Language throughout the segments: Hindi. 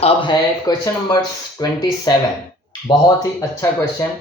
अब है क्वेश्चन नंबर 27। बहुत ही अच्छा क्वेश्चन,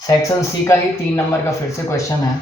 सेक्शन सी का ही 3 नंबर का फिर से क्वेश्चन है।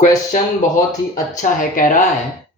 क्वेश्चन बहुत ही अच्छा है। कह रहा है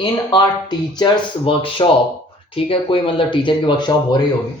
इन अ टीचर्स वर्कशॉप, ठीक है, कोई मतलब टीचर की वर्कशॉप हो रही होगी।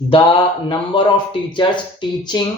The number of teachers teaching,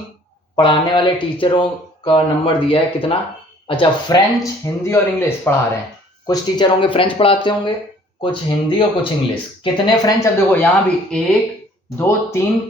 पढ़ाने वाले टीचरों का नंबर दिया है कितना। अच्छा, फ्रेंच, हिंदी और इंग्लिश पढ़ा रहे हैं। कुछ टीचर होंगे फ्रेंच पढ़ाते होंगे, कुछ हिंदी और कुछ इंग्लिश। कितने फ्रेंच, अब देखो यहाँ भी 1 2 3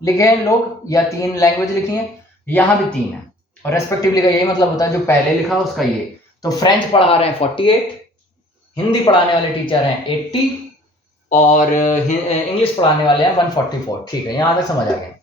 लिखे हैं लोग, या 3 लैंग्वेज लिखी है, यहाँ भी 3 है और रेस्पेक्टिवली का यही मतलब होता है जो पहले लिखा उसका ये। तो फ्रेंच पढ़ा रहे हैं 48, हिंदी पढ़ाने वाले टीचर हैं 80 और इंग्लिश पढ़ाने वाले हैं 144। ठीक है, यहां तक समझ आ गया।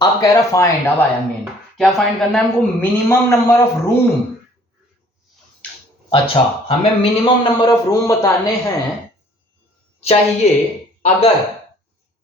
अब कह रहा फाइंड, अब आया मेन, क्या फाइंड करना है हमको, मिनिमम नंबर ऑफ रूम। अच्छा, हमें मिनिमम नंबर ऑफ रूम बताने हैं चाहिए अगर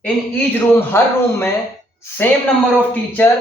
in each room, her room में सेम नंबर ऑफ टीचर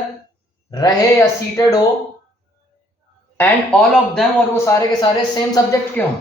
रहे या सीटेड हो, एंड ऑल ऑफ देम, और वो सारे के सारे सेम सब्जेक्ट के हों।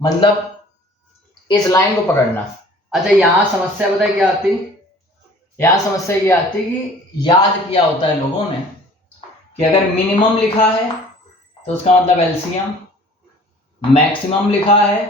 मतलब इस लाइन को पकड़ना। अच्छा, यहां समस्या बताए क्या आती, यहां समस्या ये आती कि याद किया होता है लोगों ने कि अगर मिनिमम लिखा है तो उसका मतलब एलसीएम, मैक्सिमम लिखा है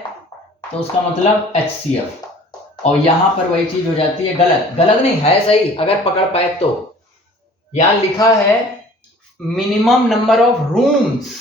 तो उसका मतलब एचसीएफ, और यहां पर वही चीज हो जाती है गलत। गलत नहीं है, सही अगर पकड़ पाए तो। यहां लिखा है minimum number of rooms,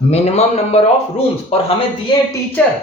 minimum number of rooms, और हमें दिए टीचर।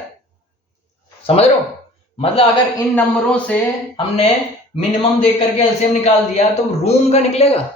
समझ रहे हो, मतलब अगर इन नंबरों से हमने मिनिमम देख करके एलसीएम निकाल दिया तो रूम का निकलेगा।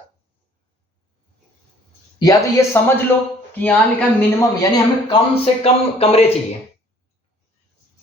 या तो ये समझ लो कि यहां लिखा मिनिमम, यानी हमें कम से कम कमरे चाहिए।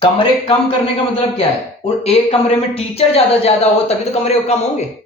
कमरे कम करने का मतलब क्या है, और एक कमरे में टीचर ज्यादा हो तभी तो कमरे कम होंगे।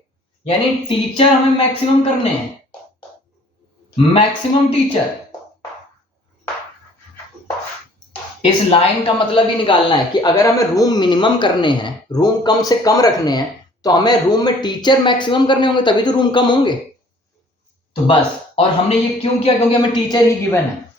यानी टीचर हमें मैक्सिमम करने हैं, मैक्सिमम टीचर। इस लाइन का मतलब ही निकालना है कि अगर हमें रूम मिनिमम करने हैं, रूम कम से कम रखने हैं, तो हमें रूम में टीचर मैक्सिमम करने होंगे, तभी तो रूम कम होंगे। तो बस, और हमने ये क्यों किया, क्योंकि हमें टीचर ही गिवन है।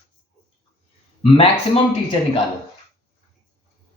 मैक्सिमम टीचर निकालो,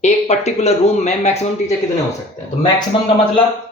एक पर्टिकुलर रूम में मैक्सिमम टीचर कितने हो सकते हैं। तो मैक्सिमम का मतलब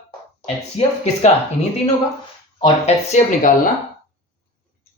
एचसीएफ, किसका, इन्हीं तीनों का, और एचसीएफ निकालना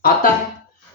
आता है।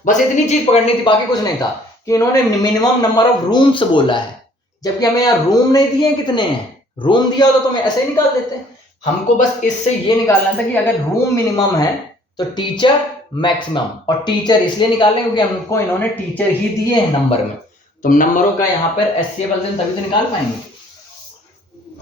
बस इतनी चीज पकड़नी थी, बाकी कुछ नहीं था कि इन्होंने मिनिमम नंबर ऑफ रूम्स बोला है, जबकि हमें यहाँ रूम नहीं दिए कितने हैं। रूम दिया होता तो हमें ऐसे ही निकाल देते। हमको बस इससे ये निकालना था कि अगर रूम मिनिमम है तो टीचर मैक्सिमम, और टीचर इसलिए निकालने क्योंकि हमको इन्होंने टीचर ही दिए हैं नंबर में। तो नंबरों का यहाँ पर एचसीएफ एलसीएम तभी तो निकाल पाएंगे।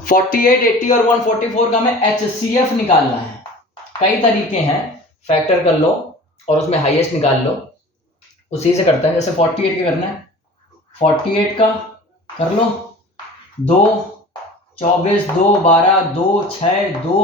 48, 80 और 144 का हमें एचसीएफ निकालना है। कई तरीके हैं, फैक्टर कर लो और उसमें हाईएस्ट निकाल लो, उसी से करते हैं। जैसे 48 का करना है, 48 का कर लो 2 24 2 12 2 6 2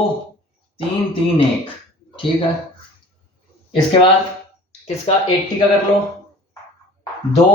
3 3 1, ठीक है। इसके बाद किसका 80 का कर लो 2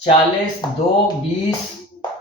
40 2 20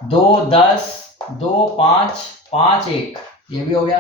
2 10 2 5 5 1, ये भी हो गया।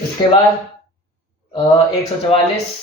इसके बाद 144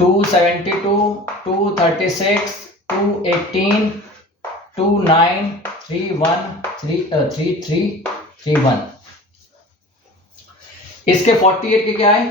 272 236 218 29 31 33 31। इसके 48 के क्या है,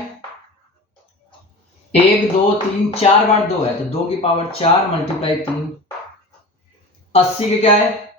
1 2 3 4 बार 2 है तो 2 की पावर 4 मल्टीप्लाई 3। 80 के क्या है,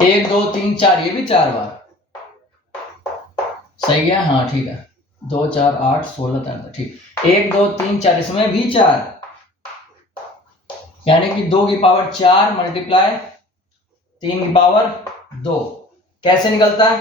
1 2 3 4, ये भी 4 बार, सही है, हाँ ठीक है। 2 4 8 16 13, ठीक। 1 2 3 4, इसमें भी 4, यानी कि 2 की पावर 4 मल्टीप्लाई 3 की पावर 2। कैसे निकलता है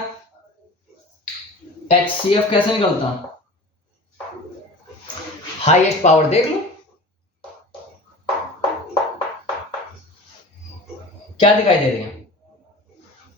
एचसीएफ, कैसे निकलता, हाईएस्ट पावर देख लो क्या दिखाई दे रही है,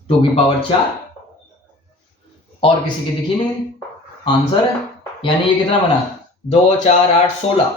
2 की पावर 4, और किसी की दिखी नहीं, आंसर है। यानी ये कितना बना, 2 4 8 16।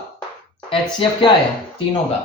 एचसीएफ क्या है तीनों का,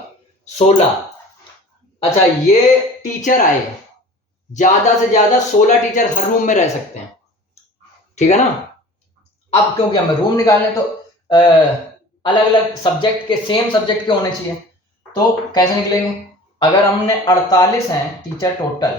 16। अच्छा, ये टीचर आए, ज्यादा से ज्यादा 16 टीचर हर रूम में रह सकते हैं, ठीक है ना। अब क्योंकि हमें रूम निकालने तो अलग अलग सब्जेक्ट के, सेम सब्जेक्ट के होने चाहिए, तो कैसे निकलेंगे। अगर हमने 48 हैं टीचर टोटल,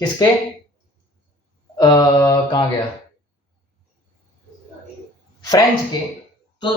किसके, कहाँ गया, फ्रेंच के। तो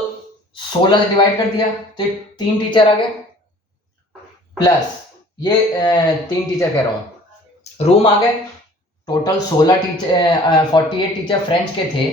16 से डिवाइड कर दिया तो 3 टीचर आ गए, प्लस ये 3 टीचर कह रहा हूं, रूम आ गए। टोटल 16 टीचर, 48 टीचर फ्रेंच के थे,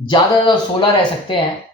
ज्यादा 16 रह सकते हैं।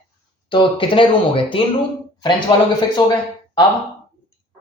तो कितने रूम हो गए, 3 रूम फ्रेंच वालों के फिक्स हो गए। अब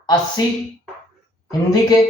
80 हिंदी के,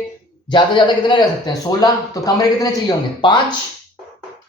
ज्यादा कितने रह सकते हैं, 16। तो कमरे कितने चाहिए होंगे, 5।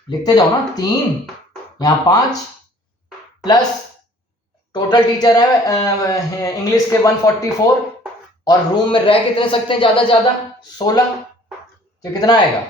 लिखते जाओ ना, 3 यहाँ 5, प्लस टोटल टीचर है इंग्लिश के 144, और रूम में रह कितने सकते हैं ज्यादा 16। तो कितना आएगा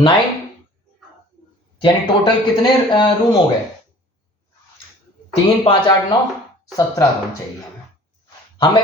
9, यानी टोटल कितने रूम हो गए, 3 5 8 9 17 रूम चाहिए हमें। हम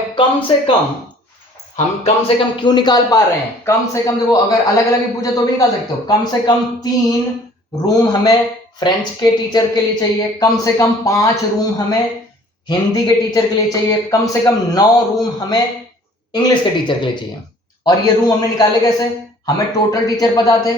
कम से कम क्यों निकाल पा रहे हैं, कम से कम देखो, अगर अलग अलग ही पूछे तो भी निकाल सकते हो। कम से कम 3 रूम हमें फ्रेंच के टीचर के लिए चाहिए, कम से कम 5 रूम हमें हिंदी के टीचर के लिए चाहिए, कम से कम 9 रूम हमें इंग्लिश के टीचर के लिए चाहिए। और ये रूम हमने निकाले कैसे, हमें टोटल टीचर पता थे,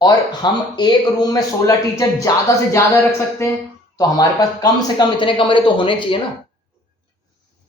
और हम एक रूम में 16 टीचर ज्यादा से ज्यादा रख सकते हैं। तो हमारे पास कम से कम इतने कमरे तो होने चाहिए ना।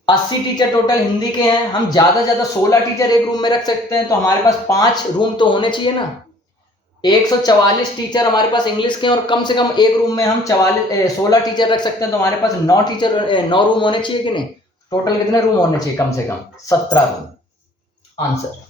80 टीचर टोटल हिंदी के हैं, हम ज्यादा 16 टीचर एक रूम में रख सकते हैं, तो हमारे पास 5 रूम तो होने चाहिए ना। 144 टीचर हमारे पास इंग्लिश के हैं, और कम से कम एक रूम में हम 16 टीचर रख सकते हैं, तो हमारे पास 9 रूम होने चाहिए कि नहीं। टोटल कितने रूम होने चाहिए, कम से कम 17 रूम। आंसर